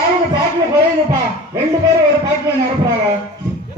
ஆளுக்கு பாட்டுல குறையுதுப்பா. 2 பேரும் ஒரு பாட்டுல நிரப்புறாங்க.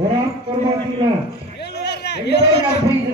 ஒரு ஆளுக்கு ஒரு பாட்டுல 2 பேரும் நிரப்பிக்கிட்டு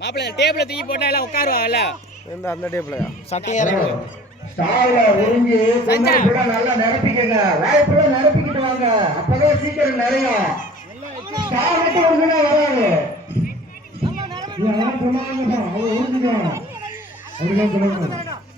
மாப்பிள்ள டேபிள் தூக்கி போட்டா எல்லாம் உட்காருவாங்கல்ல அந்த டேபிளையா சட்டையா இருக்கு ஸ்டால்ல உறிஞ்சி நல்லா நிரப்பிக்கங்க. வாய்ப்புல நிரப்பிக்கிட்டு வாங்க. அப்பதான் சீக்கிரம் நிறையும். ஸ்டால் மட்டும் ஒழுங்கா வராது.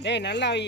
டேய் நல்லா வை.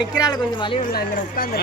நிக்கிறாள் கொஞ்சம் வலி உள்ள உட்கார்ந்து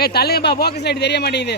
ஏய் தள்ளுங்கப்பா போக்கஸ் லைட் தெரிய மாட்டேங்குது.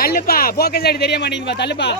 தள்ளுப்பா போக்கஸ் லைட் தெரிய மாட்டேங்குதுப்பா தள்ளுப்பா.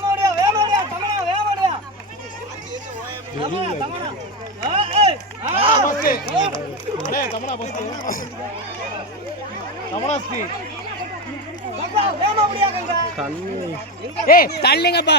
ஏய் தள்ளுங்கப்பா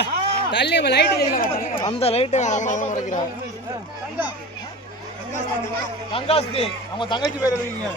தள்ளுங்க லைட் அந்த லைட் தங்காஸ்தி அவங்க தங்கச்சி பேர் எழுதிங்க.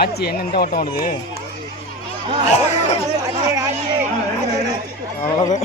ஆச்சு என்ன இந்த ஓட்டம் ஓடுது அவ்வளவுதான்